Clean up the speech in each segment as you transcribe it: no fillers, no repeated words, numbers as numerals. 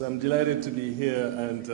So I'm delighted to be here, and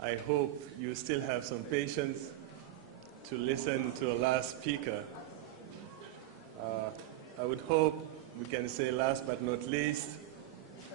I hope you still have some patience to listen to our last speaker. I would hope we can say last but not least,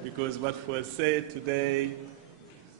because what was said today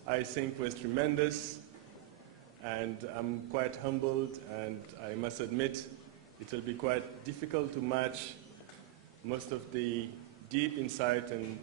I think was tremendous, and I'm quite humbled, and I must admit it will be quite difficult to match most of the deep insight and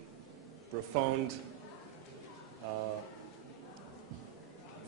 profound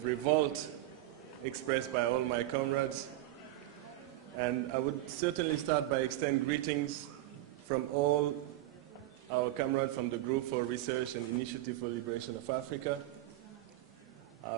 revolt expressed by all my comrades. And I would certainly start by extending greetings from all our comrades from the Group for Research and Initiative for Liberation of Africa.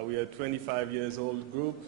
We are a 25 years old group,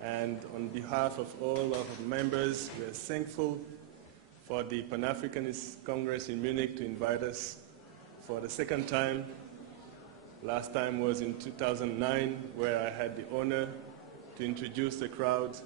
and on behalf of all of our members, we are thankful for the Pan-Africanist Congress in Munich to invite us for the second time. Last time was in 2009, where I had the honor to introduce the crowd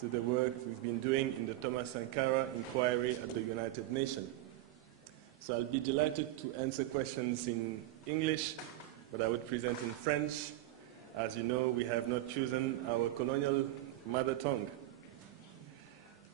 to the work we've been doing in the Thomas Sankara inquiry at the United Nations. So I'll be delighted to answer questions in English, but I would present in French. As you know, we have not chosen our colonial mother tongue.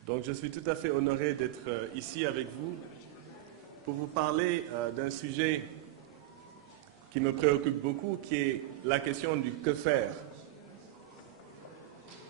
Donc je suis tout à fait honoré d'être ici avec vous pour vous parler d'un sujet qui me préoccupe beaucoup, qui est la question du que faire.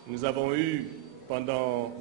Nous avons eu pendant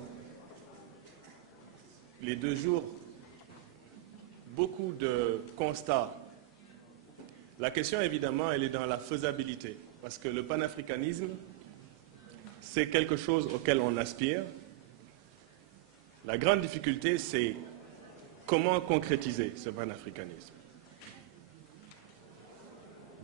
les 2 jours beaucoup de constats. La question, évidemment, elle est dans la faisabilité, parce que le panafricanisme, c'est quelque chose auquel on aspire. La grande difficulté, c'est comment concrétiser ce panafricanisme.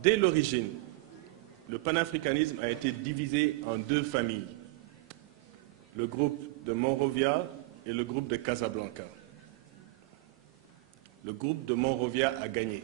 Dès l'origine, le panafricanisme a été divisé en 2 familles, le groupe de Monrovia et le groupe de Casablanca. Le groupe de Monrovia a gagné.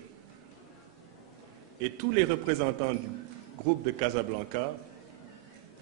Et tous les représentants du groupe de Casablanca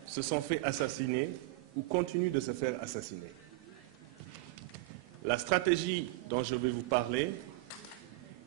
se sont fait assassiner ou continuent de se faire assassiner. La stratégie dont je vais vous parler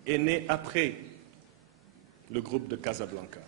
est née après le groupe de Casablanca.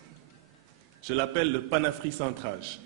Je l'appelle le panafricentrage.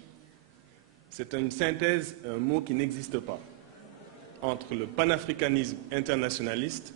C'est une synthèse, un mot qui n'existe pas, entre le panafricanisme internationaliste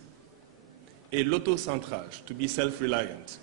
et l'autocentrage, to be self-reliant.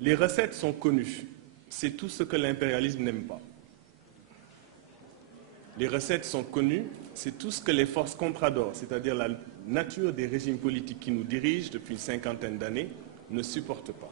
Les recettes sont connues. C'est tout ce que l'impérialisme n'aime pas. Les recettes sont connues, c'est tout ce que les forces compradores, c'est-à-dire la nature des régimes politiques qui nous dirigent depuis une cinquantaine d'années, ne supportent pas.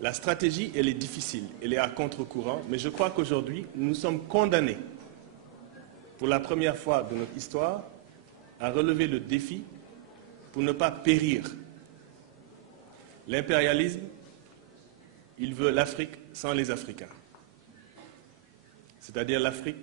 La stratégie, elle est difficile, elle est à contre-courant, mais je crois qu'aujourd'hui, nous sommes condamnés, pour la première fois de notre histoire, à relever le défi pour ne pas périr. L'impérialisme, il veut l'Afrique sans les Africains, c'est-à-dire l'Afrique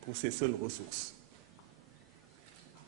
pour ses seules ressources.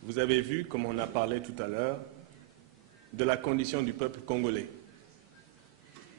Vous avez vu, comme on a parlé tout à l'heure, de la condition du peuple congolais.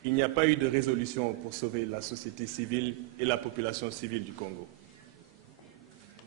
Il n'y a pas eu de résolution pour sauver la société civile et la population civile du Congo.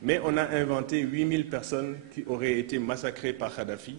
Mais on a inventé 8000 personnes qui auraient été massacrées par Kadhafi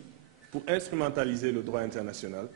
pour instrumentaliser le droit international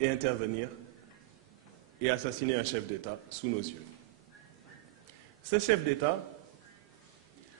et intervenir et assassiner un chef d'État sous nos yeux. Ce chef d'État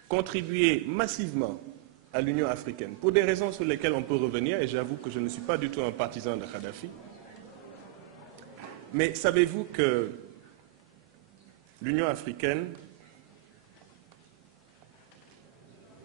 contribuait massivement à l'Union africaine, pour des raisons sur lesquelles on peut revenir, et j'avoue que je ne suis pas du tout un partisan de Kadhafi. Mais savez-vous que l'Union africaine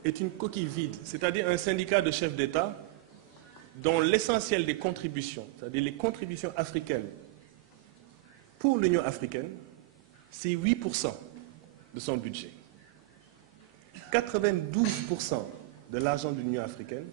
est une coquille vide, c'est-à-dire un syndicat de chefs d'État dont l'essentiel des contributions, c'est-à-dire les contributions africaines pour l'Union africaine, c'est 8% de son budget. 92% de l'argent de l'Union africaine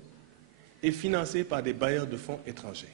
est financé par des bailleurs de fonds étrangers.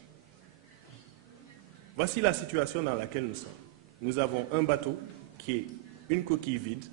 Voici la situation dans laquelle nous sommes. Nous avons un bateau qui est une coquille vide.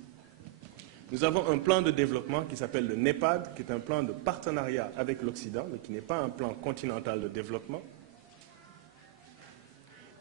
Nous avons un plan de développement qui s'appelle le NEPAD, qui est un plan de partenariat avec l'Occident, mais qui n'est pas un plan continental de développement.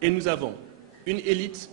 Et nous avons une élite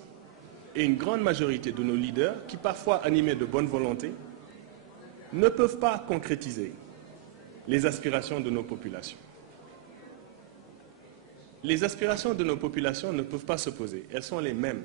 et une grande majorité de nos leaders qui, parfois animés de bonne volonté, ne peuvent pas concrétiser les aspirations de nos populations. Les aspirations de nos populations ne peuvent pas s'opposer, elles sont les mêmes.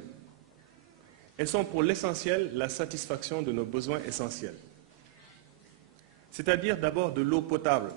Elles sont pour l'essentiel la satisfaction de nos besoins essentiels. C'est-à-dire d'abord de l'eau potable.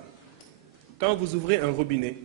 Quand vous ouvrez un robinet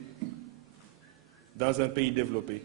dans un pays développé,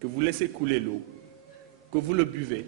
que vous laissez couler l'eau, que vous le buvez,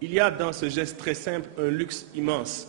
il y a dans ce geste très simple un luxe immense.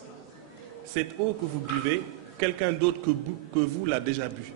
Cette eau que vous buvez, quelqu'un d'autre que vous l'a déjà bu.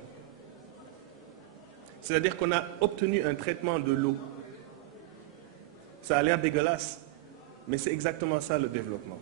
C'est-à-dire qu'on a obtenu un traitement de l'eau. Ça a l'air dégueulasse, mais c'est exactement ça le développement.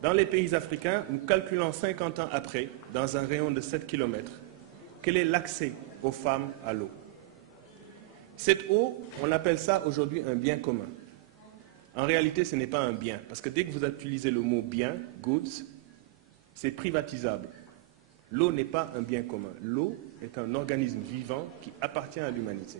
Dans les pays africains, nous calculons 50 ans après, dans un rayon de 7 km, quel est l'accès aux femmes à l'eau. Cette eau, on appelle ça aujourd'hui un bien commun. En réalité, ce n'est pas un bien, parce que dès que vous utilisez le mot bien, goods, c'est privatisable. L'eau n'est pas un bien commun. L'eau est un organisme vivant qui appartient à l'humanité.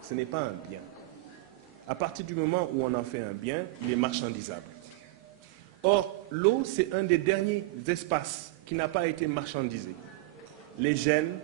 Ce n'est pas un bien. À partir du moment où on en fait un bien, il est marchandisable. Or, l'eau, c'est un des derniers espaces qui n'a pas été marchandisé. Les gènes,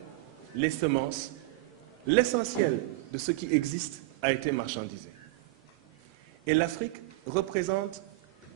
les semences, l'essentiel de ce qui existe a été marchandisé. Et l'Afrique représente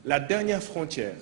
la dernière frontière,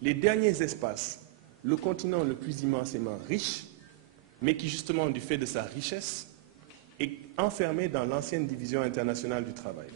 les derniers espaces, le continent le plus immensément riche, mais qui justement, du fait de sa richesse, est enfermé dans l'ancienne division internationale du travail.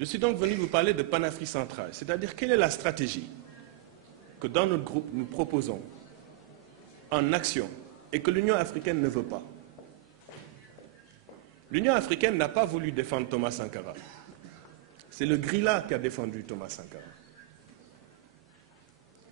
Je suis donc venu vous parler de panafricentrage, c'est-à-dire quelle est la stratégie que dans notre groupe nous proposons en action et que l'Union africaine ne veut pas. L'Union africaine n'a pas voulu défendre Thomas Sankara. C'est le Grilla qui a défendu Thomas Sankara.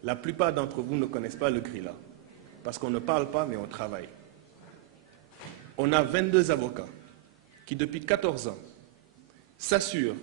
La plupart d'entre vous ne connaissent pas le Grilla, parce qu'on ne parle pas, mais on travaille. On a 22 avocats qui, depuis 14 ans, s'assurent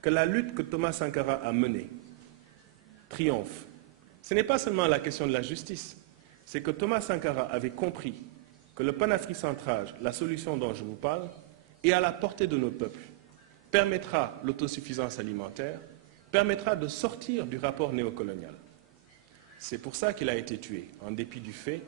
que la lutte que Thomas Sankara a menée triomphe. Ce n'est pas seulement la question de la justice, c'est que Thomas Sankara avait compris que le panafricentrage, la solution dont je vous parle, est à la portée de nos peuples, permettra l'autosuffisance alimentaire, permettra de sortir du rapport néocolonial. C'est pour ça qu'il a été tué, en dépit du fait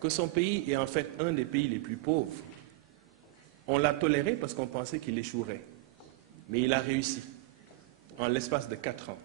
que son pays est en fait un des pays les plus pauvres. On l'a toléré parce qu'on pensait qu'il échouerait. Mais il a réussi, en l'espace de 4 ans.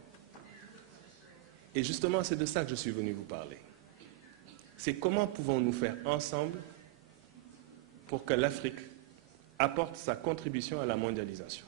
Et justement, c'est de ça que je suis venu vous parler. C'est comment pouvons-nous faire ensemble pour que l'Afrique apporte sa contribution à la mondialisation.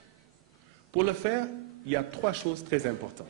Pour le faire, il y a 3 choses très importantes.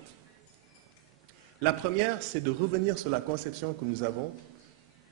La première, c'est de revenir sur la conception que nous avons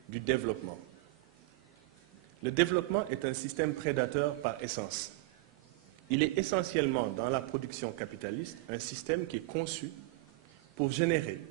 du développement. Le développement est un système prédateur par essence. Il est essentiellement, dans la production capitaliste, un système qui est conçu pour générer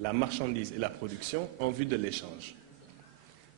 la marchandise et la production en vue de l'échange.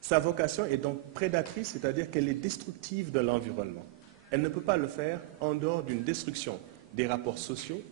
Sa vocation est donc prédatrice, c'est-à-dire qu'elle est destructive de l'environnement. Elle ne peut pas le faire en dehors d'une destruction des rapports sociaux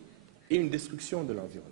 et une destruction de l'environnement.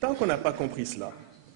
Tant qu'on n'a pas compris cela,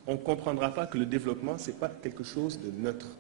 on ne comprendra pas que le développement, ce n'est pas quelque chose de neutre.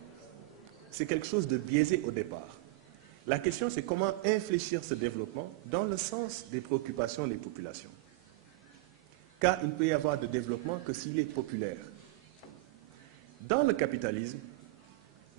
C'est quelque chose de biaisé au départ. La question, c'est comment infléchir ce développement dans le sens des préoccupations des populations. Car il ne peut y avoir de développement que s'il est populaire. Dans le capitalisme,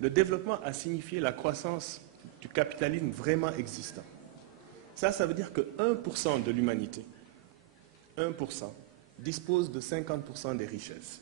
le développement a signifié la croissance du capitalisme vraiment existant. Ça veut dire que 1% de l'humanité, 1%, dispose de 50% des richesses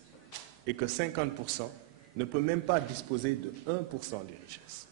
et que 50% ne peut même pas disposer de 1% des richesses.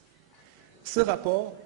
Ce rapport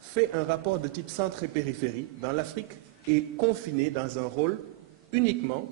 fait un rapport de type centre et périphérie dans l'Afrique est confiné dans un rôle uniquement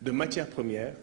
de matières premières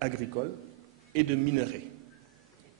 agricoles et de minerais.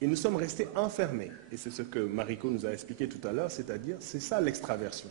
Et nous sommes restés enfermés, et c'est ce que Mariko nous a expliqué tout à l'heure, c'est-à-dire, c'est ça l'extraversion.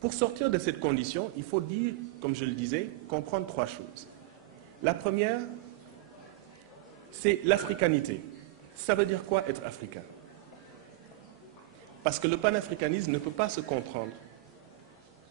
Pour sortir de cette condition, il faut dire, comme je le disais, comprendre 3 choses. La première, c'est l'africanité. Ça veut dire quoi être africain? Parce que le panafricanisme ne peut pas se comprendre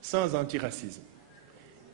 sans antiracisme.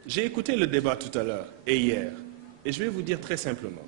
J'ai écouté le débat tout à l'heure et hier, et je vais vous dire très simplement.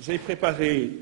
J'ai préparé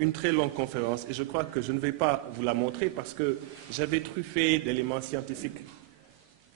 une très longue conférence et je crois que je ne vais pas vous la montrer parce que j'avais truffé d'éléments scientifiques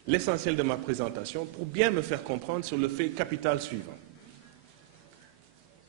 l'essentiel de ma présentation pour bien me faire comprendre sur le fait capital suivant.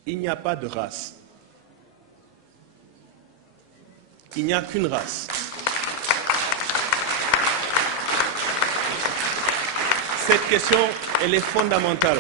Il n'y a pas de race. Il n'y a qu'une race. Cette question, elle est fondamentale.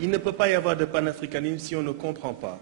Il ne peut pas y avoir de panafricanisme si on ne comprend pas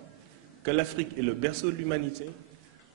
que l'Afrique est le berceau de l'humanité,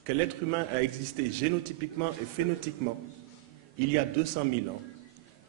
que l'être humain a existé génotypiquement et phénotypiquement il y a 200 000 ans,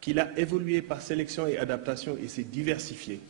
qu'il a évolué par sélection et adaptation et s'est diversifié,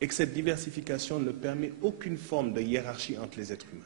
et que cette diversification ne permet aucune forme de hiérarchie entre les êtres humains.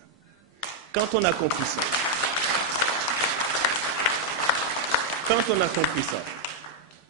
Quand on a compris ça,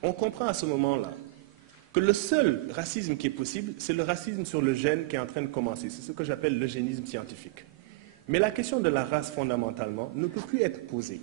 on comprend à ce moment-là que le seul racisme qui est possible, c'est le racisme sur le gène qui est en train de commencer. C'est ce que j'appelle l'eugénisme scientifique. Mais la question de la race, fondamentalement, ne peut plus être posée.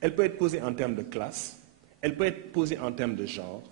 Elle peut être posée en termes de classe, elle peut être posée en termes de genre.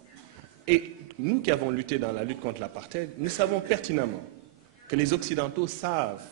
Et nous qui avons lutté dans la lutte contre l'apartheid, nous savons pertinemment que les Occidentaux savent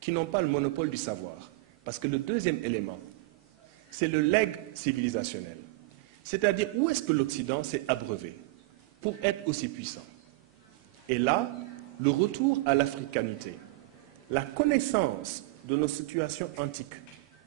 qu'ils n'ont pas le monopole du savoir. Parce que le deuxième élément, c'est le legs civilisationnel. C'est-à-dire où est-ce que l'Occident s'est abreuvé pour être aussi puissant. Et là, le retour à l'africanité, la connaissance de nos situations antiques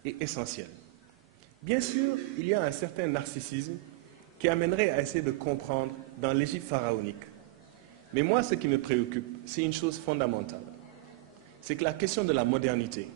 est essentielle. Bien sûr, il y a un certain narcissisme qui amènerait à essayer de comprendre dans l'Égypte pharaonique. Mais moi, ce qui me préoccupe, c'est une chose fondamentale. C'est que la question de la modernité,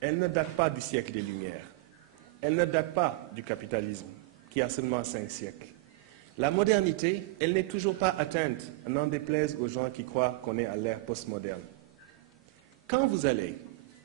elle ne date pas du siècle des Lumières. Elle ne date pas du capitalisme, qui a seulement 5 siècles. La modernité, elle n'est toujours pas atteinte, n'en déplaise aux gens qui croient qu'on est à l'ère postmoderne. Quand vous allez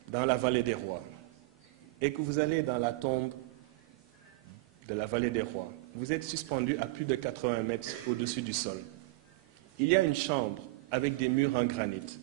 dans la vallée des rois et que vous allez dans la tombe de la vallée des rois, vous êtes suspendu à plus de 80 mètres au-dessus du sol. Il y a une chambre avec des murs en granit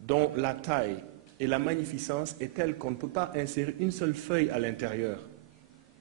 dont la taille et la magnificence est telle qu'on ne peut pas insérer une seule feuille à l'intérieur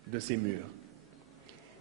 de ces murs.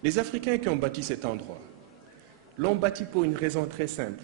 Les Africains qui ont bâti cet endroit l'ont bâti pour une raison très simple.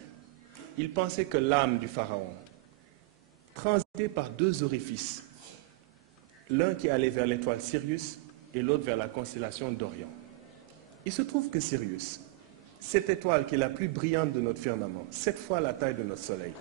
Ils pensaient que l'âme du pharaon transitait par 2 orifices, l'un qui allait vers l'étoile Sirius et l'autre vers la constellation d'Orion. Il se trouve que Sirius, cette étoile qui est la plus brillante de notre firmament, 7 fois la taille de notre Soleil,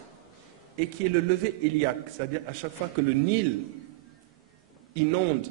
et qui est le lever héliaque, c'est-à-dire à chaque fois que le Nil inonde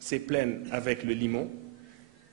ces plaines avec le limon,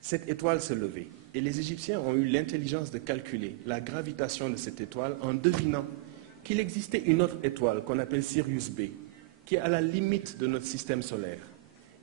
cette étoile se levait. Et les Égyptiens ont eu l'intelligence de calculer la gravitation de cette étoile en devinant qu'il existait une autre étoile qu'on appelle Sirius B, qui est à la limite de notre système solaire,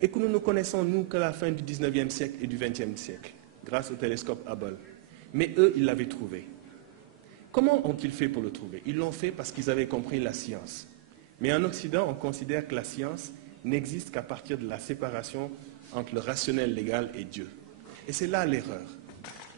et que nous ne connaissons, nous, qu'à la fin du 19e siècle et du 20e siècle, grâce au télescope Hubble. Mais eux, ils l'avaient trouvé. Comment ont-ils fait pour le trouver? Ils l'ont fait parce qu'ils avaient compris la science. Mais en Occident, on considère que la science n'existe qu'à partir de la séparation entre le rationnel légal et Dieu. Et c'est là l'erreur.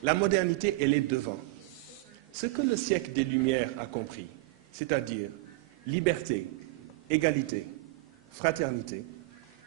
La modernité, elle est devant. Ce que le siècle des Lumières a compris, c'est-à-dire liberté, égalité, fraternité,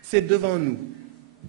c'est devant nous.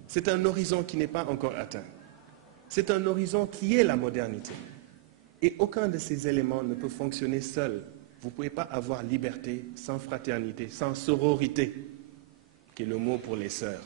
C'est un horizon qui n'est pas encore atteint. C'est un horizon qui est la modernité. Et aucun de ces éléments ne peut fonctionner seul. Vous ne pouvez pas avoir liberté sans fraternité, sans sororité, qui est le mot pour les sœurs.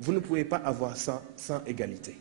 Vous ne pouvez pas avoir ça sans égalité.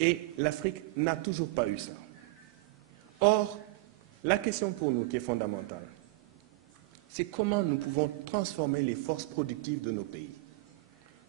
Et l'Afrique n'a toujours pas eu ça. Or, la question pour nous qui est fondamentale, c'est comment nous pouvons transformer les forces productives de nos pays.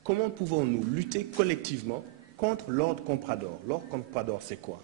Comment pouvons-nous lutter collectivement contre l'ordre comprador? L'ordre comprador, c'est quoi?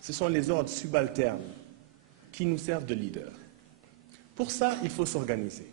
Ce sont les ordres subalternes qui nous servent de leaders. Pour ça, il faut s'organiser.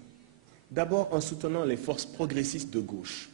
D'abord en soutenant les forces progressistes de gauche.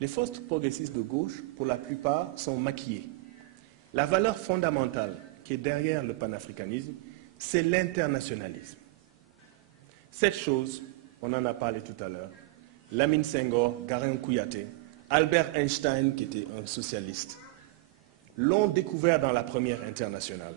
Les forces progressistes de gauche, pour la plupart, sont maquillées. La valeur fondamentale qui est derrière le panafricanisme, c'est l'internationalisme. Cette chose, on en a parlé tout à l'heure, Lamine Senghor, Garin Kouyaté, Albert Einstein, qui était un socialiste, l'ont découvert dans la première internationale.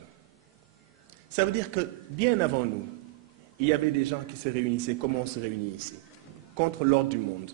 Ça veut dire que bien avant nous, il y avait des gens qui se réunissaient comme on se réunit ici, contre l'ordre du monde.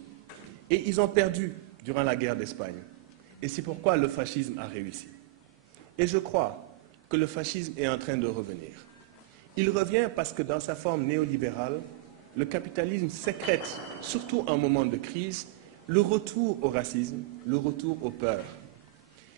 Et ils ont perdu durant la guerre d'Espagne. Et c'est pourquoi le fascisme a réussi. Et je crois que le fascisme est en train de revenir. Il revient parce que dans sa forme néolibérale, le capitalisme sécrète, surtout en moment de crise, le retour au racisme, le retour aux peurs.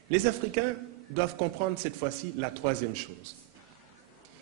Les Africains doivent comprendre cette fois-ci la troisième chose,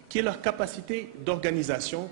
qui est leur capacité d'organisation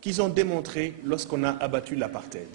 qu'ils ont démontrée lorsqu'on a abattu l'apartheid.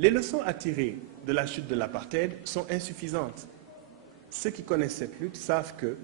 Les leçons à tirer de la chute de l'apartheid sont insuffisantes. Ceux qui connaissent cette lutte savent que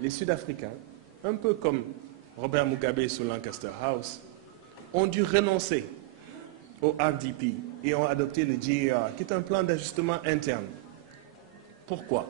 les Sud-Africains, un peu comme Robert Mugabe sous Lancaster House, ont dû renoncer au RDP et ont adopté le GER, qui est un plan d'ajustement interne. Pourquoi?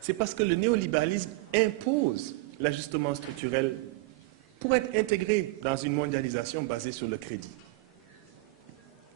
C'est parce que le néolibéralisme impose l'ajustement structurel pour être intégré dans une mondialisation basée sur le crédit.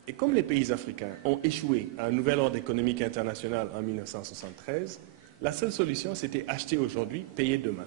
Et comme les pays africains ont échoué à un nouvel ordre économique international en 1973, la seule solution, c'était acheter aujourd'hui, payer demain.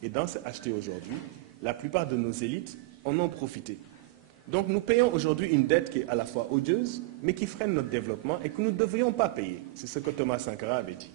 Et dans ce acheter aujourd'hui, la plupart de nos élites en ont profité. Donc nous payons aujourd'hui une dette qui est à la fois odieuse, mais qui freine notre développement et que nous ne devrions pas payer. C'est ce que Thomas Sankara avait dit.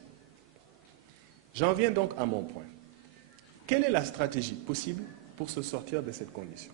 J'en viens donc à mon point. Quelle est la stratégie possible pour se sortir de cette condition?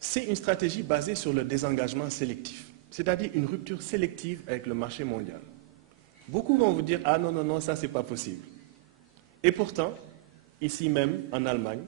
C'est une stratégie basée sur le désengagement sélectif, c'est-à-dire une rupture sélective avec le marché mondial. Beaucoup vont vous dire « Ah non, non, non, ça c'est pas possible ». Et pourtant, ici même en Allemagne,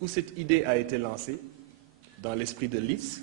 où cette idée a été lancée, dans l'esprit de Liszt,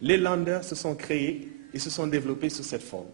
les Länder se sont créés et se sont développés sous cette forme.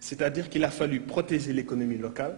C'est-à-dire qu'il a fallu protéger l'économie locale,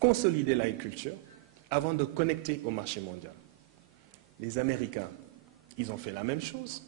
consolider l'agriculture, avant de connecter au marché mondial. Les Américains, ils ont fait la même chose.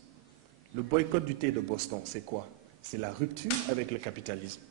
Le boycott du thé de Boston, c'est quoi? C'est la rupture avec le capitalisme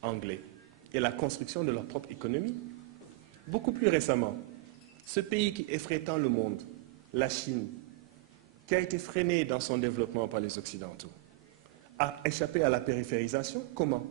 anglais et la construction de leur propre économie. Beaucoup plus récemment, ce pays qui effraie tant le monde, la Chine, qui a été freiné dans son développement par les Occidentaux, a échappé à la périphérisation. Comment?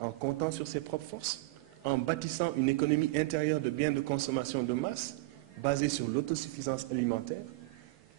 En comptant sur ses propres forces, en bâtissant une économie intérieure de biens de consommation de masse, basée sur l'autosuffisance alimentaire,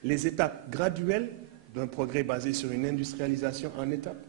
les étapes graduelles d'un progrès basé sur une industrialisation en étapes,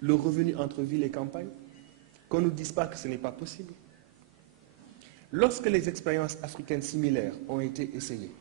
le revenu entre ville et campagne, qu'on ne nous dise pas que ce n'est pas possible. Lorsque les expériences africaines similaires ont été essayées,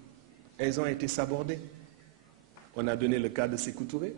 elles ont été sabordées. On a donné le cas de Sékou Touré.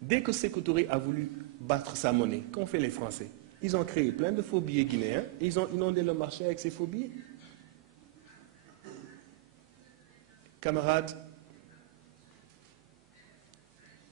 Dès que Sékou Touré a voulu battre sa monnaie, qu'ont fait les Français? Ils ont créé plein de faux billets guinéens et ils ont inondé le marché avec ces faux billets. Camarades,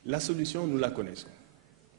la solution, nous la connaissons.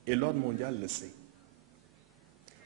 Et l'ordre mondial le sait.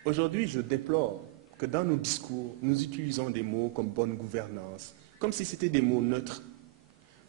Aujourd'hui, je déplore que dans nos discours, nous utilisons des mots comme bonne gouvernance, comme si c'était des mots neutres.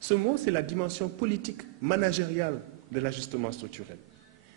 Ce mot, c'est la dimension politique, managériale de l'ajustement structurel.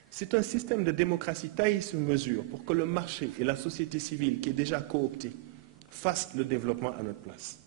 C'est un système de démocratie taillé sur mesure pour que le marché et la société civile, qui est déjà cooptée, fassent le développement à notre place.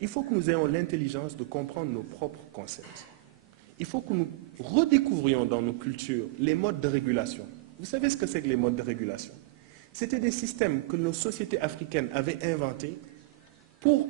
Il faut que nous ayons l'intelligence de comprendre nos propres concepts. Il faut que nous redécouvrions dans nos cultures les modes de régulation. Vous savez ce que c'est que les modes de régulation? C'était des systèmes que nos sociétés africaines avaient inventés pour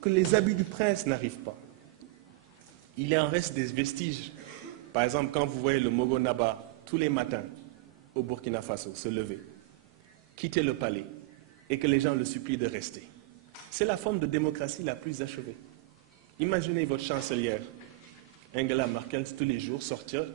que les abus du prince n'arrivent pas. Il en reste des vestiges. Par exemple, quand vous voyez le Mogo Naba tous les matins au Burkina Faso se lever, quitter le palais et que les gens le supplient de rester. C'est la forme de démocratie la plus achevée. Imaginez votre chancelière, Angela Merkel, tous les jours sortir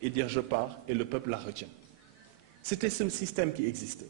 et dire « je pars » et le peuple la retient. C'était ce système qui existait.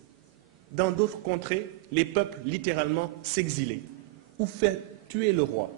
Dans d'autres contrées, les peuples littéralement s'exilaient ou fait tuer le roi.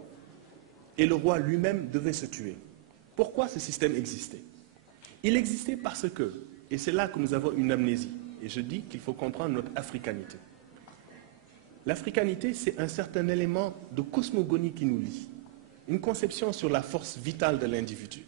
Et le roi lui-même devait se tuer. Pourquoi ce système existait? Il existait parce que, et c'est là que nous avons une amnésie, et je dis qu'il faut comprendre notre africanité. L'africanité, c'est un certain élément de cosmogonie qui nous lie, une conception sur la force vitale de l'individu,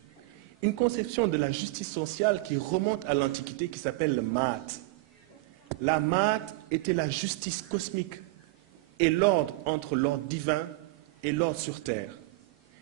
une conception de la justice sociale qui remonte à l'Antiquité, qui s'appelle le Maat. La Maat était la justice cosmique et l'ordre entre l'ordre divin et l'ordre sur terre.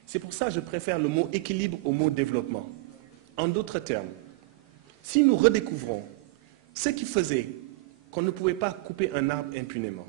C'est pour ça que je préfère le mot équilibre au mot développement. En d'autres termes, si nous redécouvrons ce qui faisait qu'on ne pouvait pas couper un arbre impunément,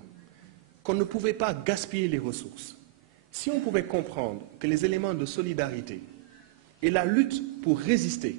qu'on ne pouvait pas gaspiller les ressources, si on pouvait comprendre que les éléments de solidarité et la lutte pour résister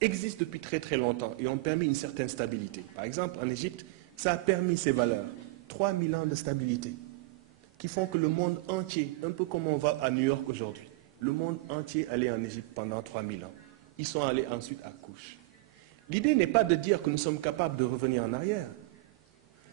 existent depuis très très longtemps et ont permis une certaine stabilité. Par exemple, en Égypte, ça a permis ces valeurs, 3000 ans de stabilité, qui font que le monde entier, un peu comme on va à New York aujourd'hui, le monde entier allait en Égypte pendant 3000 ans. Ils sont allés ensuite à Couche. L'idée n'est pas de dire que nous sommes capables de revenir en arrière.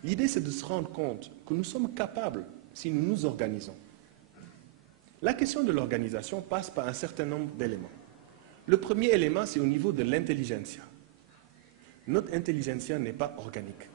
L'idée, c'est de se rendre compte que nous sommes capables si nous nous organisons. La question de l'organisation passe par un certain nombre d'éléments. Le premier élément, c'est au niveau de l'intelligentsia. Notre intelligentsia n'est pas organique,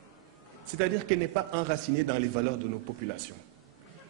c'est-à-dire qu'elle n'est pas enracinée dans les valeurs de nos populations.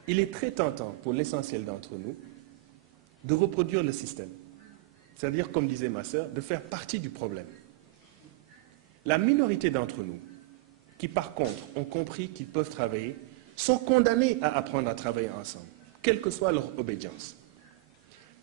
Il est très tentant pour l'essentiel d'entre nous de reproduire le système, c'est-à-dire, comme disait ma sœur, de faire partie du problème. La minorité d'entre nous, qui par contre ont compris qu'ils peuvent travailler, sont condamnés à apprendre à travailler ensemble, quelle que soit leur obédience.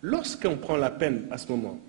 Lorsqu'on prend la peine à ce moment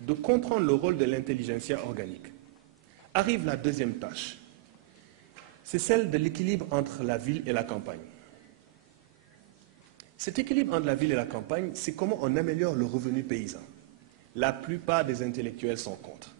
de comprendre le rôle de l'intelligentsia organique, arrive la deuxième tâche. C'est celle de l'équilibre entre la ville et la campagne. Cet équilibre entre la ville et la campagne, c'est comment on améliore le revenu paysan. La plupart des intellectuels sont contre.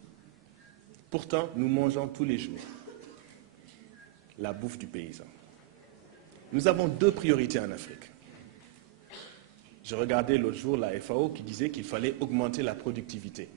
Pourtant, nous mangeons tous les jours la bouffe du paysan. Nous avons deux priorités en Afrique. Je regardais l'autre jour la FAO qui disait qu'il fallait augmenter la productivité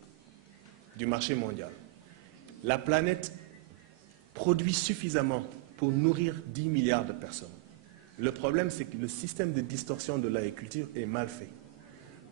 du marché mondial. La planète produit suffisamment pour nourrir 10 milliards de personnes. Le problème, c'est que le système de distorsion de l'agriculture est mal fait.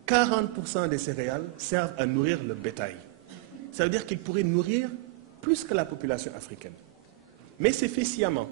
40% des céréales servent à nourrir le bétail. Ça veut dire qu'ils pourraient nourrir plus que la population africaine. Mais c'est fait sciemment,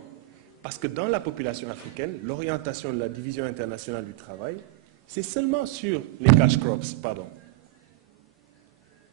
parce que dans la population africaine, l'orientation de la Division internationale du travail, c'est seulement sur les cash crops,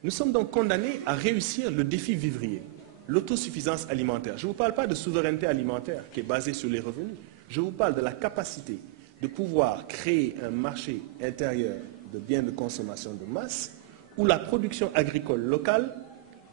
Nous sommes donc condamnés à réussir le défi vivrier, l'autosuffisance alimentaire. Je ne vous parle pas de souveraineté alimentaire qui est basée sur les revenus. Je vous parle de la capacité de pouvoir créer un marché intérieur de biens de consommation de masse où la production agricole locale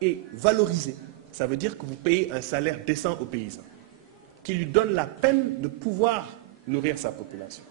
est valorisée. Ça veut dire que vous payez un salaire décent aux paysans, qui lui donne la peine de pouvoir nourrir sa population.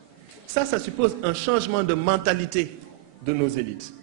Ça suppose un changement de mentalité de nos élites.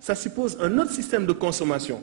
Ça suppose un autre système de consommation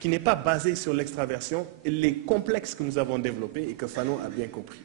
qui n'est pas basé sur l'extraversion et les complexes que nous avons développés et que Fanon a bien compris.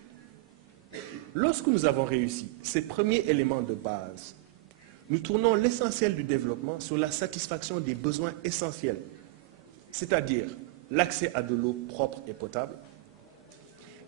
Lorsque nous avons réussi ces premiers éléments de base, nous tournons l'essentiel du développement sur la satisfaction des besoins essentiels, c'est-à-dire l'accès à de l'eau propre et potable,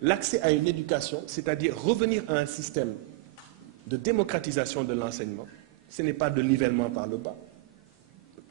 l'accès à une éducation, c'est-à-dire revenir à un système de démocratisation de l'enseignement. Ce n'est pas de nivellement par le bas.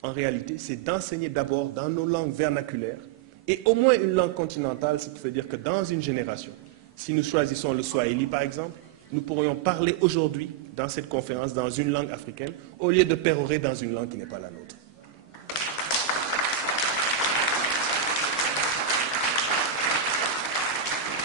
En réalité, c'est d'enseigner d'abord dans nos langues vernaculaires et au moins une langue continentale, ce qui veut dire que dans une génération, si nous choisissons le Swahili par exemple, nous pourrions parler aujourd'hui dans cette conférence dans une langue africaine au lieu de pérorer dans une langue qui n'est pas la nôtre.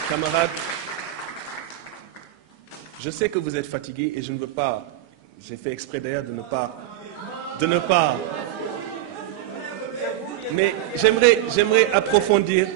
Camarades, je sais que vous êtes fatigués et je ne veux pas, j'ai fait exprès d'ailleurs de ne pas, mais j'aimerais approfondir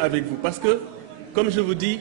avec vous parce que, comme je vous dis,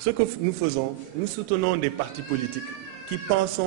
ce que nous faisons, nous soutenons des partis politiques qui pensent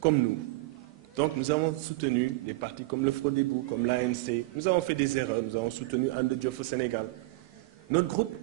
comme nous. Donc nous avons soutenu des partis comme le Frodebou, comme l'ANC. Nous avons fait des erreurs, nous avons soutenu Ande Diop au Sénégal. Notre groupe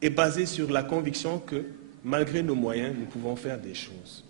est basé sur la conviction que, malgré nos moyens, nous pouvons faire des choses.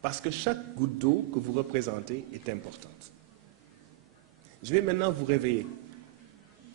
Parce que chaque goutte d'eau que vous représentez est importante. Je vais maintenant vous réveiller.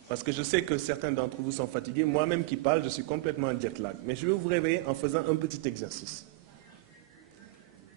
Parce que je sais que certains d'entre vous sont fatigués. Moi-même qui parle, je suis complètement en jet lag. Mais je vais vous réveiller en faisant un petit exercice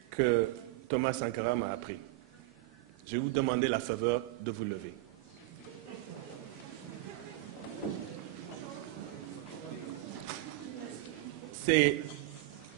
que Thomas Sankara m'a appris. Je vais vous demander la faveur de vous lever.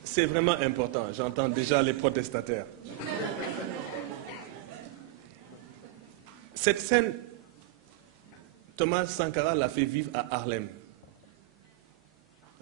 C'est vraiment important. J'entends déjà les protestataires. Cette scène, Thomas Sankara l'a fait vivre à Harlem.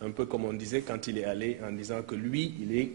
Un peu comme on disait quand il est allé en disant que lui, il est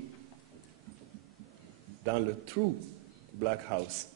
dans le true Black House,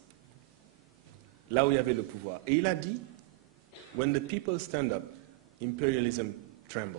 là où il y avait le pouvoir. Et il a dit, « When the people stand up, imperialism tremble. »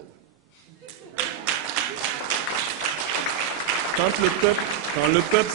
Quand le peuple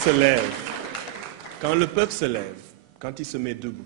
se lève, quand il se met debout,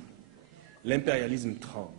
l'impérialisme tremble.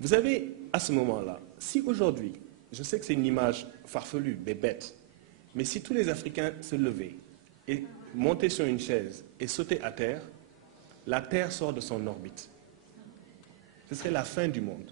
Vous avez, à ce moment-là, si aujourd'hui, je sais que c'est une image farfelue, bête, mais si tous les Africains se levaient et montaient sur une chaise et sautaient à terre, la Terre sort de son orbite. Ce serait la fin du monde.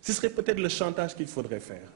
Ce serait peut-être le chantage qu'il faudrait faire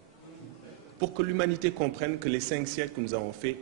pour que l'humanité comprenne que les 5 siècles que nous avons faits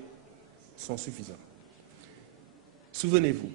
sont suffisants. Souvenez-vous,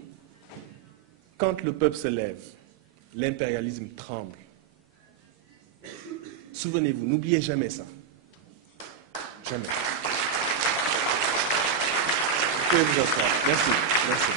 quand le peuple se lève, l'impérialisme tremble. Souvenez-vous, n'oubliez jamais ça. Jamais. Vous pouvez vous asseoir. Merci. Merci.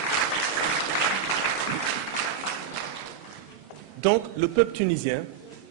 Donc, le peuple tunisien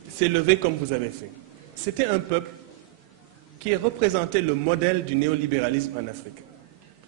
s'est levé comme vous avez fait. C'était un peuple qui représentait le modèle du néolibéralisme en Afrique.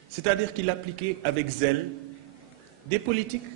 C'est-à-dire qu'il appliquait avec zèle des politiques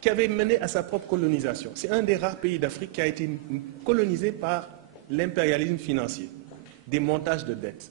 qui avaient mené à sa propre colonisation. C'est un des rares pays d'Afrique qui a été colonisé par l'impérialisme financier, des montages de dettes.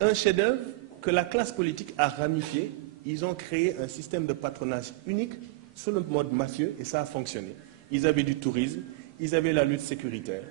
Un chef-d'œuvre que la classe politique a ramifié. Ils ont créé un système de patronage unique sous le mode mafieux et ça a fonctionné. Ils avaient du tourisme, ils avaient la lutte sécuritaire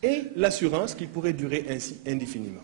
et l'assurance qui pourrait durer ainsi indéfiniment.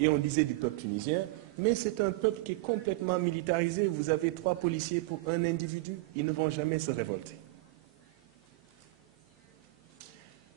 Et on disait du peuple tunisien, mais c'est un peuple qui est complètement militarisé. Vous avez 3 policiers pour un individu, ils ne vont jamais se révolter.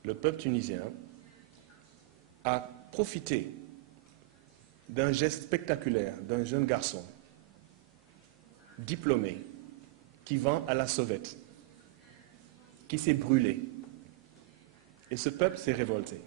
Le peuple tunisien a profité d'un geste spectaculaire d'un jeune garçon diplômé qui vend à la sauvette, qui s'est brûlé. Et ce peuple s'est révolté.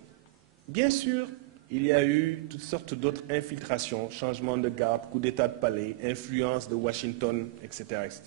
Bien sûr, il y a eu toutes sortes d'autres infiltrations, changement de garde, coup d'état de palais, influence de Washington, etc., etc.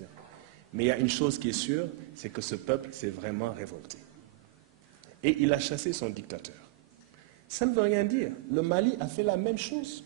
Mais il y a une chose qui est sûre, c'est que ce peuple s'est vraiment révolté. Et il a chassé son dictateur. Ça ne veut rien dire. Le Mali a fait la même chose.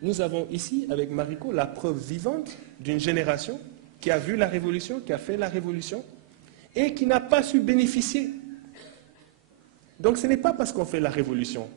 Nous avons ici, avec Mariko, la preuve vivante d'une génération qui a vu la révolution, qui a fait la révolution, et qui n'a pas su bénéficier. Donc ce n'est pas parce qu'on fait la révolution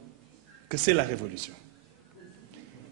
que c'est la révolution.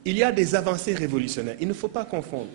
Il y a des avancées révolutionnaires. Il ne faut pas confondre.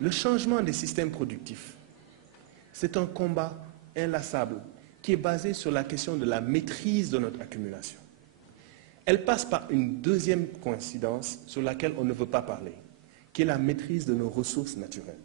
Le changement des systèmes productifs, c'est un combat inlassable qui est basé sur la question de la maîtrise de notre accumulation. Elle passe par une deuxième coïncidence sur laquelle on ne veut pas parler, qui est la maîtrise de nos ressources naturelles.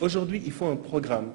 Aujourd'hui, il faut un programme.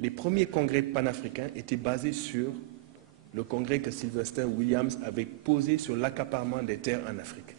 Les premiers congrès panafricains étaient basés sur le congrès que Sylvester Williams avait posé sur l'accaparement des terres en Afrique.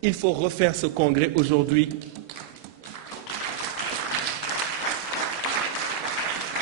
Il faut refaire ce congrès aujourd'hui.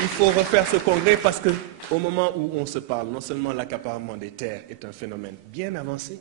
Il faut refaire ce congrès parce qu'au moment où on se parle, non seulement l'accaparement des terres est un phénomène bien avancé,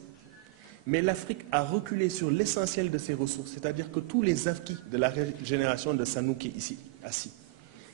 mais l'Afrique a reculé sur l'essentiel de ses ressources, c'est-à-dire que tous les acquis de la génération de Sanouk ici assis,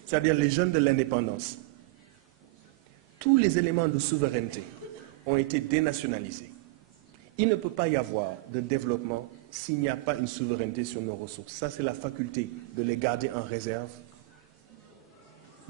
c'est-à-dire les jeunes de l'indépendance, tous les éléments de souveraineté ont été dénationalisés. Il ne peut pas y avoir de développement s'il n'y a pas une souveraineté sur nos ressources. Ça, c'est la faculté de les garder en réserve,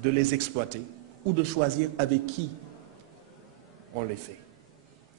de les exploiter ou de choisir avec qui on les fait.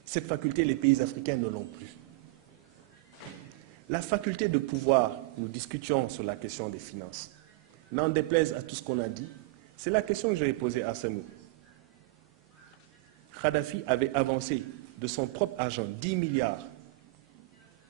Cette faculté, les pays africains ne l'ont plus. La faculté de pouvoir, nous discutions sur la question des finances, n'en déplaise à tout ce qu'on a dit, c'est la question que j'avais posée à Sanou. Kadhafi avait avancé de son propre argent 10 milliards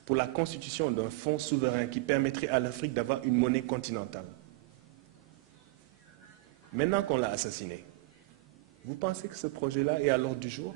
pour la constitution d'un fonds souverain qui permettrait à l'Afrique d'avoir une monnaie continentale. Maintenant qu'on l'a assassiné, vous pensez que ce projet-là est à l'ordre du jour?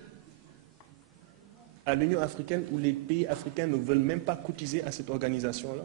À l'Union africaine, où les pays africains ne veulent même pas cotiser à cette organisation-là?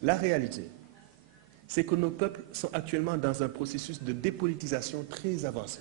La réalité, c'est que nos peuples sont actuellement dans un processus de dépolitisation très avancé.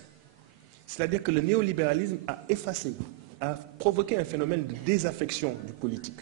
C'est-à-dire que le néolibéralisme a effacé, a provoqué un phénomène de désaffection du politique.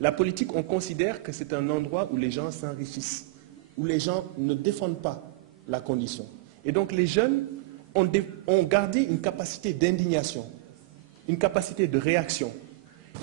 La politique, on considère que c'est un endroit où les gens s'enrichissent, où les gens ne défendent pas la condition. Et donc les jeunes ont gardé une capacité d'indignation, une capacité de réaction.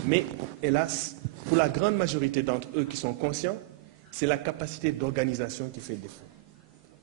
Mais hélas, pour la grande majorité d'entre eux qui sont conscients, c'est la capacité d'organisation qui fait défaut.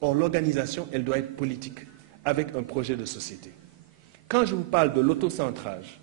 Or, l'organisation, elle doit être politique, avec un projet de société. Quand je vous parle de l'autocentrage,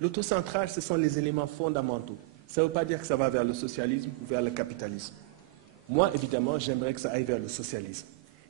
ce sont les éléments fondamentaux. Ça ne veut pas dire que ça va vers le socialisme ou vers le capitalisme. Moi, évidemment, j'aimerais que ça aille vers le socialisme.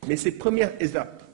Mais ces premières étapes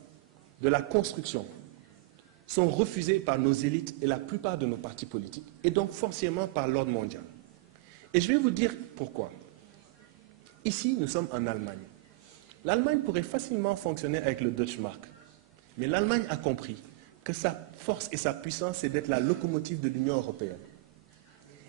de la construction sont refusées par nos élites et la plupart de nos partis politiques, et donc forcément par l'ordre mondial. Et je vais vous dire pourquoi. Ici, nous sommes en Allemagne. L'Allemagne pourrait facilement fonctionner avec le Deutsche Mark. Mais l'Allemagne a compris que sa force et sa puissance, c'est d'être la locomotive de l'Union européenne.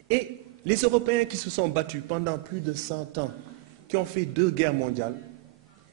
Et les Européens qui se sont battus pendant plus de 100 ans qui ont fait 2 guerres mondiales,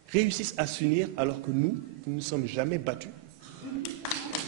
réussissent à s'unir alors que nous ne nous sommes jamais battus.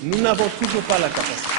Nous n'avons toujours pas la capacité.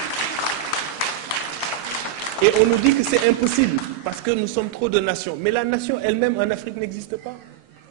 Et on nous dit que c'est impossible parce que nous sommes trop de nations. Mais la nation elle-même en Afrique n'existe pas.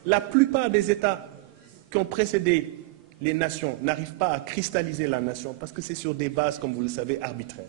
La plupart des États qui ont précédé les nations n'arrivent pas à cristalliser la nation parce que c'est sur des bases, comme vous le savez, arbitraires.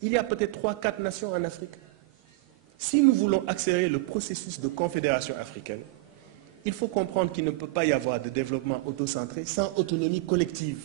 Il y a peut-être 3-4 nations en Afrique. Si nous voulons accélérer le processus de confédération africaine, il faut comprendre qu'il ne peut pas y avoir de développement autocentré sans autonomie collective.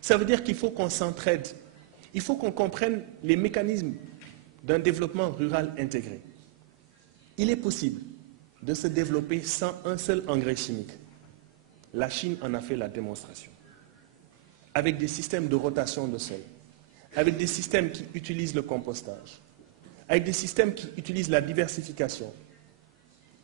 Ça veut dire qu'il faut qu'on s'entraide. Il faut qu'on comprenne les mécanismes d'un développement rural intégré. Il est possible de se développer sans un seul engrais chimique. La Chine en a fait la démonstration. Avec des systèmes de rotation de sol, avec des systèmes qui utilisent le compostage, avec des systèmes qui utilisent la diversification.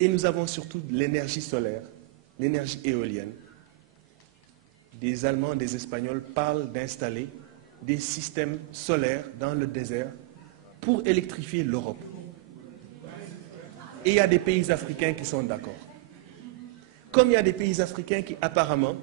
Et nous avons surtout l'énergie solaire, l'énergie éolienne. Des Allemands, des Espagnols parlent d'installer des systèmes solaires dans le désert pour électrifier l'Europe. Et il y a des pays africains qui sont d'accord. Comme il y a des pays africains qui apparemment,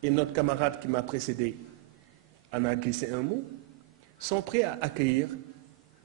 et notre camarade qui m'a précédé en a glissé un mot, sont prêts à accueillir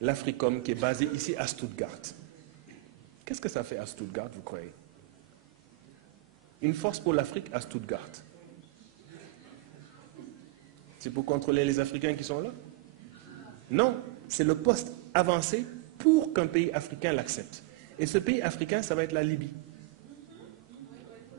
l'Africom qui est basé ici à Stuttgart. Qu'est-ce que ça fait à Stuttgart, vous croyez? Une force pour l'Afrique à Stuttgart. C'est pour contrôler les Africains qui sont là? Non, c'est le poste avancé pour qu'un pays africain l'accepte. Et ce pays africain, ça va être la Libye.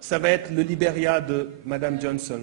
Ça va être le Libéria de Mme Johnson.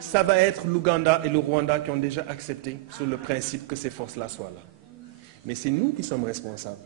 Ça va être l'Ouganda et le Rwanda qui ont déjà accepté sur le principe que ces forces-là soient là. Mais c'est nous qui sommes responsables.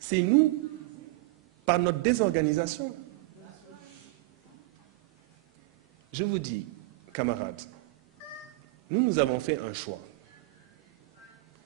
C'est nous, par notre désorganisation. Je vous dis, camarades, nous avons fait un choix.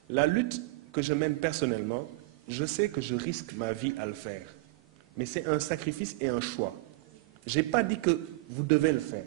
La lutte que je mène personnellement, je sais que je risque ma vie à le faire. Mais c'est un sacrifice et un choix. Je n'ai pas dit que vous devez le faire.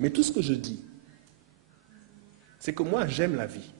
Mais tout ce que je dis, c'est que moi, j'aime la vie.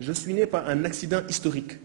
Je suis né par un accident historique.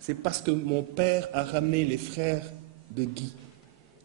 C'est parce que mon père a ramené les frères de Guy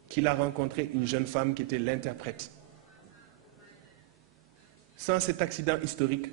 qu'il a rencontré une jeune femme qui était l'interprète. Sans cet accident historique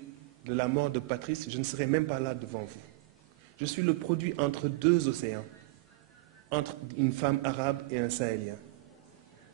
de la mort de Patrice, je ne serais même pas là devant vous. Je suis le produit entre 2 océans, entre une femme arabe et un sahélien.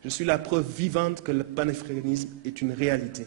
Je suis la preuve vivante que le panafricanisme est une réalité.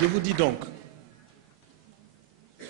Je vous dis donc,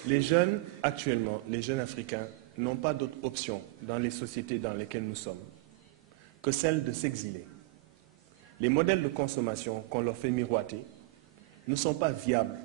les jeunes actuellement, les jeunes africains, n'ont pas d'autre option dans les sociétés dans lesquelles nous sommes que celle de s'exiler. Les modèles de consommation qu'on leur fait miroiter ne sont pas viables.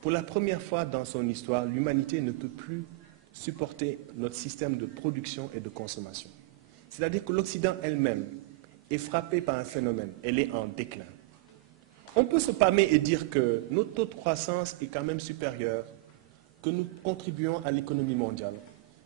Pour la première fois dans son histoire, l'humanité ne peut plus supporter notre système de production et de consommation. C'est-à-dire que l'Occident elle-même est frappée par un phénomène, elle est en déclin. On peut se pâmer et dire que notre taux de croissance est quand même supérieur, que nous contribuons à l'économie mondiale.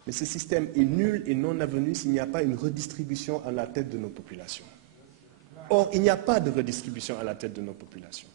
Mais ce système est nul et non avenu s'il n'y a pas une redistribution à la tête de nos populations. Or, il n'y a pas de redistribution à la tête de nos populations.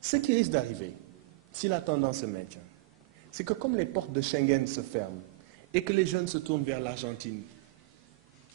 Ce qui risque d'arriver, si la tendance se maintient, c'est que comme les portes de Schengen se ferment et que les jeunes se tournent vers l'Argentine,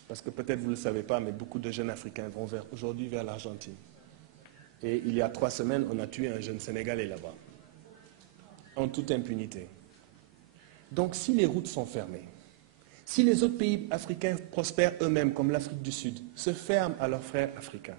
parce que peut-être vous ne le savez pas, mais beaucoup de jeunes Africains vont aujourd'hui vers l'Argentine. Et il y a 3 semaines, on a tué un jeune Sénégalais là-bas, en toute impunité. Donc si les routes sont fermées, si les autres pays africains prospèrent eux-mêmes, comme l'Afrique du Sud, se ferment à leurs frères africains,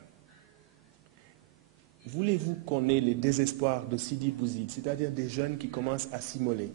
voulez-vous qu'on ait les désespoirs de Sidi Bouzid, c'est-à-dire des jeunes qui commencent à s'immoler,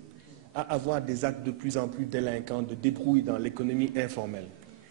à avoir des actes de plus en plus délinquants, de débrouille dans l'économie informelle?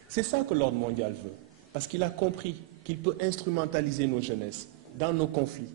C'est ça que l'ordre mondial veut, parce qu'il a compris qu'il peut instrumentaliser nos jeunesses dans nos conflits.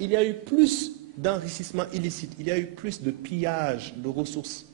Il y a eu plus d'enrichissement illicite, il y a eu plus de pillage de ressources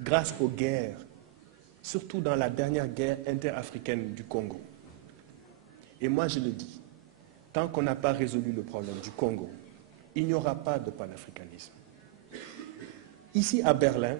grâce aux guerres, surtout dans la dernière guerre interafricaine du Congo. Et moi je le dis, tant qu'on n'a pas résolu le problème du Congo, il n'y aura pas de panafricanisme. Ici à Berlin,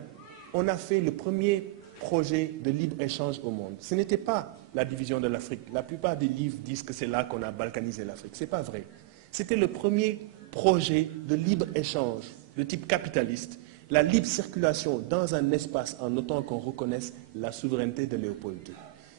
on a fait le premier projet de libre-échange au monde. Ce n'était pas la division de l'Afrique. La plupart des livres disent que c'est là qu'on a balkanisé l'Afrique. Ce n'est pas vrai. C'était le premier projet de libre-échange de type capitaliste, la libre circulation dans un espace en autant qu'on reconnaisse la souveraineté de Léopold II.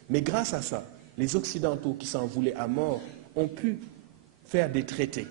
Mais grâce à ça, les Occidentaux qui s'en voulaient à mort ont pu faire des traités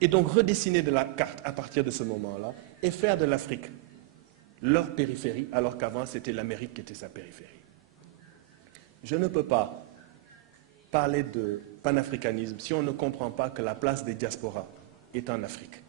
et donc redessiner de la carte à partir de ce moment-là et faire de l'Afrique leur périphérie, alors qu'avant c'était l'Amérique qui était sa périphérie. Je ne peux pas parler de panafricanisme si on ne comprend pas que la place des diasporas est en Afrique.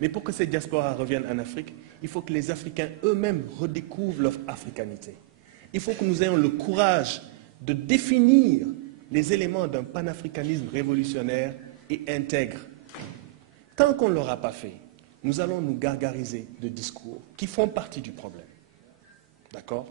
Mais pour que ces diasporas reviennent en Afrique, il faut que les Africains eux-mêmes redécouvrent leur africanité. Il faut que nous ayons le courage de définir les éléments d'un panafricanisme révolutionnaire et intègre. Tant qu'on ne l'aura pas fait, nous allons nous gargariser de discours qui font partie du problème. D'accord?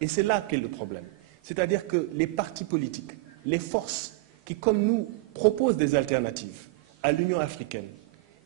Et c'est là qu'est le problème. C'est-à-dire que les partis politiques, les forces qui, comme nous, proposent des alternatives à l'Union africaine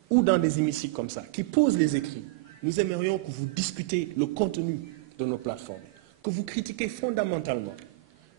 ou dans des hémicycles comme ça, qui posent les écrits, nous aimerions que vous discutiez le contenu de nos plateformes, que vous critiquiez fondamentalement.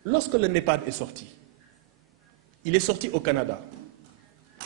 Lorsque le NEPAD est sorti, il est sorti au Canada,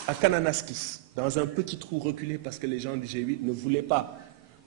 à Kananaskis, dans un petit trou reculé parce que les gens du G8 ne voulaient pas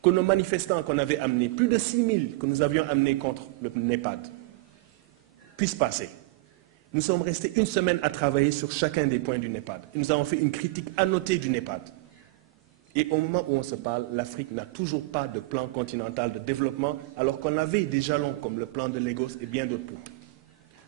que nos manifestants qu'on avait amenés, plus de 6 000 que nous avions amenés contre le NEPAD, puissent passer. Nous sommes restés une semaine à travailler sur chacun des points du NEPAD. Et nous avons fait une critique annotée du NEPAD. Et au moment où on se parle, l'Afrique n'a toujours pas de plan continental de développement, alors qu'on avait des jalons comme le plan de Lagos et bien d'autres plans.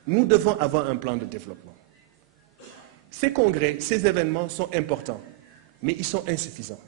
Nous devons avoir un plan de développement. Ces congrès, ces événements sont importants, mais ils sont insuffisants.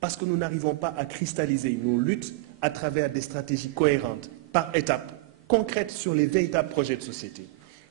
Parce que nous n'arrivons pas à cristalliser nos luttes à travers des stratégies cohérentes, par étapes, concrètes sur les véritables projets de société.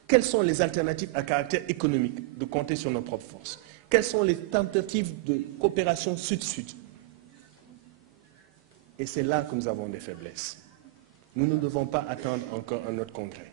Quelles sont les alternatives à caractère économique de compter sur nos propres forces? Quelles sont les tentatives de coopération sud-sud? Et c'est là que nous avons des faiblesses. Nous ne devons pas attendre encore un autre congrès.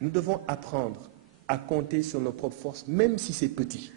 Nous devons apprendre à compter sur nos propres forces, même si c'est petit.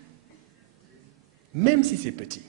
Même si c'est petit.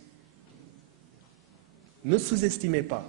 Ne sous-estimez pas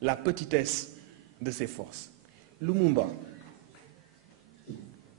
la petitesse de ces forces. Lumumba,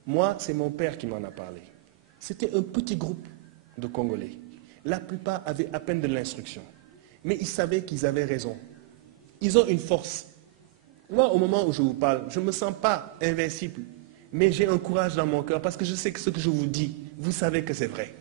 moi, c'est mon père qui m'en a parlé. C'était un petit groupe de Congolais. La plupart avaient à peine de l'instruction. Mais ils savaient qu'ils avaient raison. Ils ont une force. Moi, au moment où je vous parle, je ne me sens pas invincible. Mais j'ai un courage dans mon cœur parce que je sais que ce que je vous dis, vous savez que c'est vrai.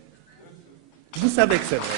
Vous savez que c'est vrai.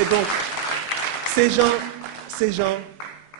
Et donc, ces gens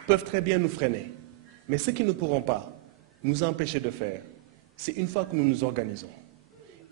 peuvent très bien nous freiner. Mais ce qu'ils ne pourront pas nous empêcher de faire, c'est une fois que nous nous organisons.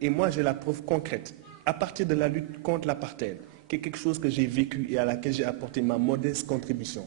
Et moi, j'ai la preuve concrète, à partir de la lutte contre l'apartheid, qui est quelque chose que j'ai vécu et à laquelle j'ai apporté ma modeste contribution,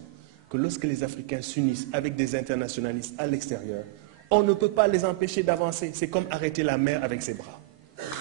que lorsque les Africains s'unissent avec des internationalistes à l'extérieur, on ne peut pas les empêcher d'avancer. C'est comme arrêter la mer avec ses bras.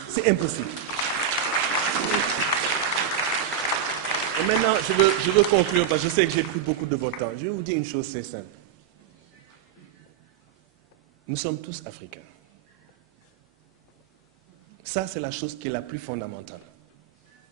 C'est impossible. Et maintenant, je veux conclure, parce que je sais que j'ai pris beaucoup de votre temps. Je vais vous dire une chose, c'est simple. Nous sommes tous africains. Ça, c'est la chose qui est la plus fondamentale.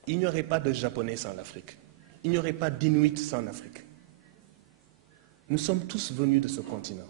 Il n'y aurait pas de Japonais sans l'Afrique. Il n'y aurait pas d'Inuits sans l'Afrique. Nous sommes tous venus de ce continent.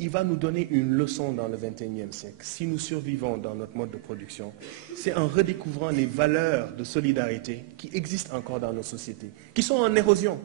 Il va nous donner une leçon dans le XXIe siècle. Si nous survivons dans notre mode de production, c'est en redécouvrant les valeurs de solidarité qui existent encore dans nos sociétés, qui sont en érosion.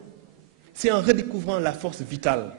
C'est en redécouvrant la force vitale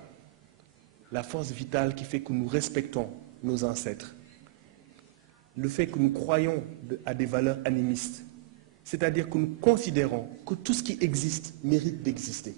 qui fait que nous respectons nos ancêtres. Le fait que nous croyons à des valeurs animistes, c'est-à-dire que nous considérons que tout ce qui existe mérite d'exister.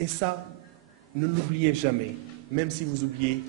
Et ça, ne l'oubliez jamais, même si vous oubliez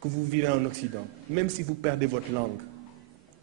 que vous vivez en Occident, même si vous perdez votre langue.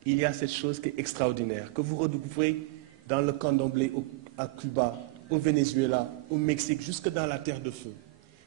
Il y a cette chose qui est extraordinaire, que vous redécouvrez dans le candomblé à Cuba, au Venezuela, au Mexique, jusque dans la terre de feu.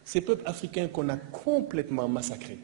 Ces peuples africains qu'on a complètement massacrés,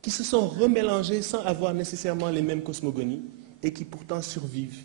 qui se sont remélangés sans avoir nécessairement les mêmes cosmogonies et qui pourtant survivent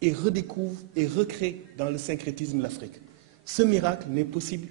et redécouvrent et recréent dans le syncrétisme l'Afrique. Ce miracle n'est possible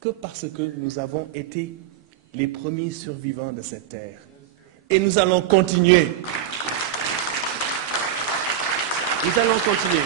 que parce que nous avons été les premiers survivants de cette terre. Et nous allons continuer. Nous allons continuer.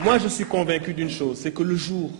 Moi, je suis convaincu d'une chose, c'est que le jour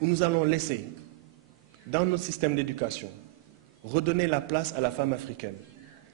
où nous allons laisser, dans notre système d'éducation, redonner la place à la femme africaine.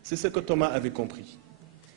C'est ce que Thomas avait compris.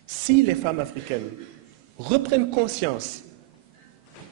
Si les femmes africaines reprennent conscience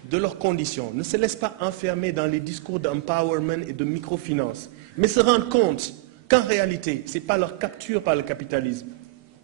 de leurs conditions, ne se laissent pas enfermer dans les discours d'empowerment et de microfinance, mais se rendent compte qu'en réalité, ce n'est pas leur capture par le capitalisme,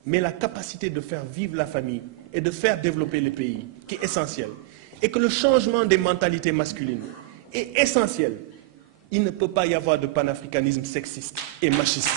mais la capacité de faire vivre la famille et de faire développer les pays, qui est essentiel. Et que le changement des mentalités masculines est essentiel. Il ne peut pas y avoir de panafricanisme sexiste et machiste.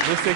Je sais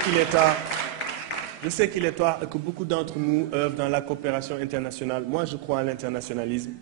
qu'il est tard et que beaucoup d'entre nous œuvrent dans la coopération internationale. Moi, je crois à l'internationalisme.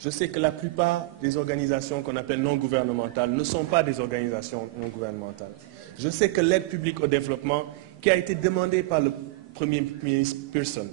Je sais que la plupart des organisations qu'on appelle non gouvernementales ne sont pas des organisations non gouvernementales. Je sais que l'aide publique au développement, qui a été demandée par le Premier ministre Pearson,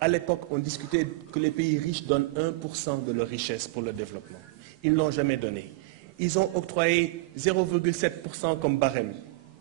à l'époque, on discutait que les pays riches donnent 1% de leur richesse pour le développement. Ils ne l'ont jamais donné. Ils ont octroyé 0,7% comme barème,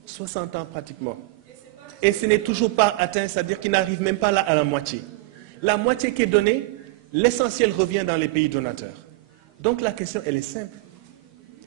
60 ans pratiquement. Et ce n'est toujours pas atteint, c'est-à-dire qu'ils n'arrivent même pas là à la moitié. La moitié qui est donnée, l'essentiel revient dans les pays donateurs. Donc la question, elle est simple.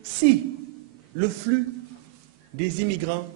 Si le flux des immigrants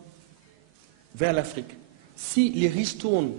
vers l'Afrique, si les riches tournent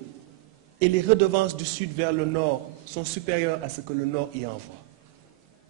et les redevances du Sud vers le Nord sont supérieures à ce que le Nord y envoie,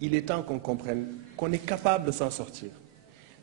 il est temps qu'on comprenne qu'on est capable de s'en sortir.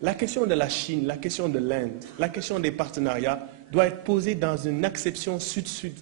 La question de la Chine, la question de l'Inde, la question des partenariats doit être posée dans une acception Sud-Sud.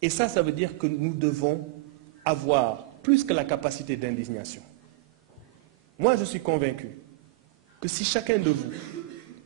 Et ça veut dire que nous devons avoir plus que la capacité d'indignation. Moi, je suis convaincu que si chacun de vous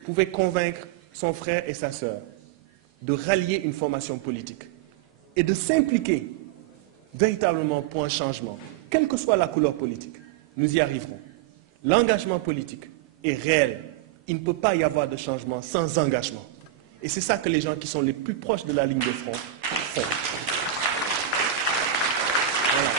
pouvait convaincre son frère et sa sœur de rallier une formation politique et de s'impliquer véritablement pour un changement, quelle que soit la couleur politique, nous y arriverons. L'engagement politique est réel. Il ne peut pas y avoir de changement sans engagement. Et c'est ça que les gens qui sont les plus proches de la ligne de front font. Voilà.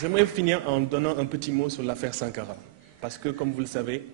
J'aimerais finir en donnant un petit mot sur l'affaire Sankara. Parce que, comme vous le savez,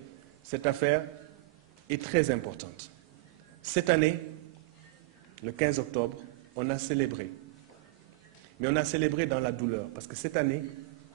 cette affaire est très importante. Cette année, le 15 octobre, on a célébré. Mais on a célébré dans la douleur. Parce que cette année,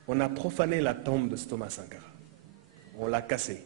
on a profané la tombe de Thomas Sankara. On l'a cassé.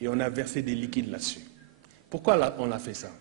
Et on a versé des liquides là-dessus. Pourquoi on a fait ça?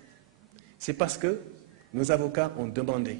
C'est parce que nos avocats ont demandé,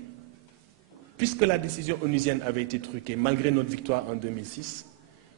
puisque la décision onusienne avait été truquée, malgré notre victoire en 2006,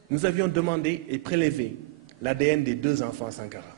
nous avions demandé et prélevé l'ADN des 2 enfants Sankara,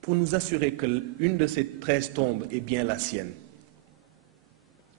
pour nous assurer qu'une de ces 13 tombes est bien la sienne.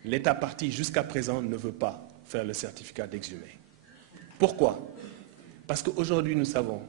L'État parti jusqu'à présent ne veut pas faire le certificat d'exhumé. Pourquoi? Parce qu'aujourd'hui nous savons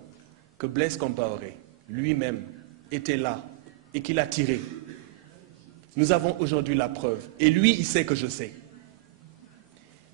que Blaise Compaoré lui-même était là et qu'il a tiré. Nous avons aujourd'hui la preuve. Et lui, il sait que je sais.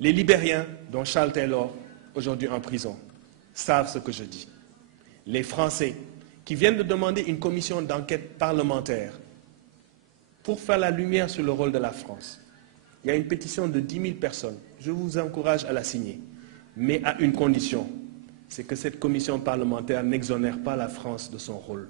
Les Libériens, dont Charles Taylor, aujourd'hui en prison, savent ce que je dis. Les Français, qui viennent de demander une commission d'enquête parlementaire pour faire la lumière sur le rôle de la France. Il y a une pétition de 10 000 personnes. Je vous encourage à la signer. Mais à une condition, c'est que cette commission parlementaire n'exonère pas la France de son rôle.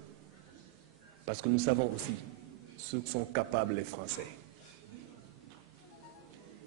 Parce que nous savons aussi ce que sont capables les Français.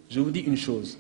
Je vous dis une chose.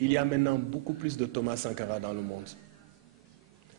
Il y a maintenant beaucoup plus de Thomas Sankara dans le monde.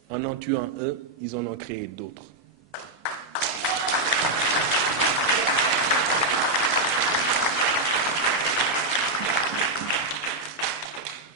En tuant eux, ils en ont créé d'autres.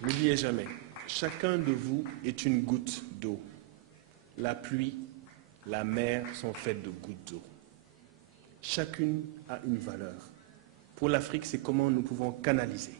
N'oubliez jamais, chacun de vous est une goutte d'eau. La pluie, la mer sont faites de gouttes d'eau. Chacune a une valeur. Pour l'Afrique, c'est comment nous pouvons canaliser.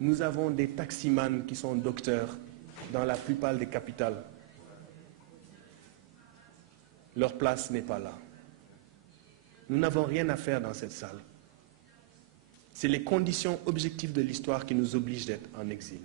Nous avons des taximans qui sont docteurs dans la plupart des capitales. Leur place n'est pas là. Nous n'avons rien à faire dans cette salle. C'est les conditions objectives de l'histoire qui nous obligent d'être en exil.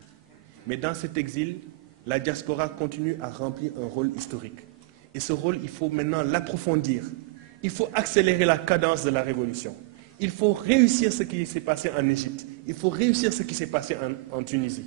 Mais dans cet exil, la diaspora continue à remplir un rôle historique. Et ce rôle, il faut maintenant l'approfondir. Il faut accélérer la cadence de la révolution. Il faut réussir ce qui s'est passé en Égypte. Il faut réussir ce qui s'est passé en Tunisie.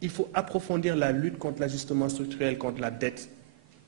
Il faut approfondir la lutte contre l'ajustement structurel, contre la dette.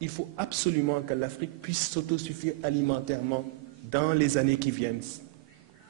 Il faut absolument que l'Afrique puisse s'autosuffire alimentairement dans les années qui viennent,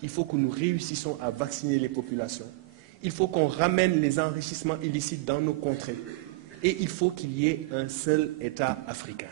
il faut que nous réussissions à vacciner les populations. Il faut qu'on ramène les enrichissements illicites dans nos contrées. Et il faut qu'il y ait un seul État africain,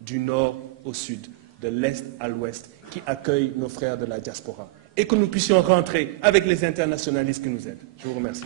du nord au sud, de l'est à l'ouest, qui accueille nos frères de la diaspora. Et que nous puissions rentrer avec les internationalistes qui nous aident. Je vous remercie.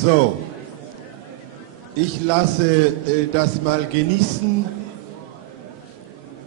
So, ich lasse das mal genießen.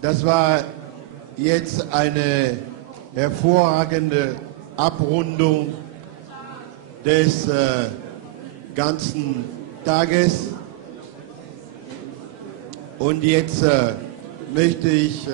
Das war jetzt eine hervorragende Abrundung des ganzen Tages. Und jetzt möchte ich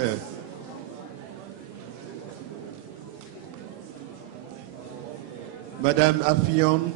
Madame Affion,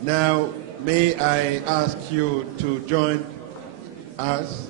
now may I ask you to join us.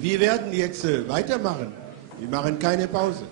Wir werden jetzt weitermachen. Wir machen keine Pause.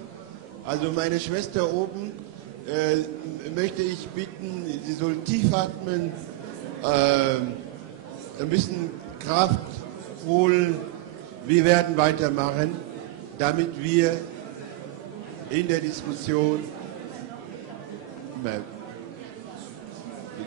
Also meine Schwester oben möchte ich bitten, sie soll tief atmen, ein bisschen Kraft holen. Wir werden weitermachen, damit wir in der Diskussion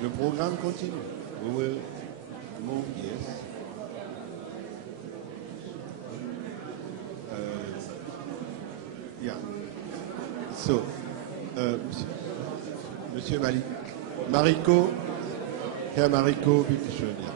le programme continue. We will move, yes. Ja. So, Monsieur Malik. Mariko, Herr Mariko, bitte schön. Ja.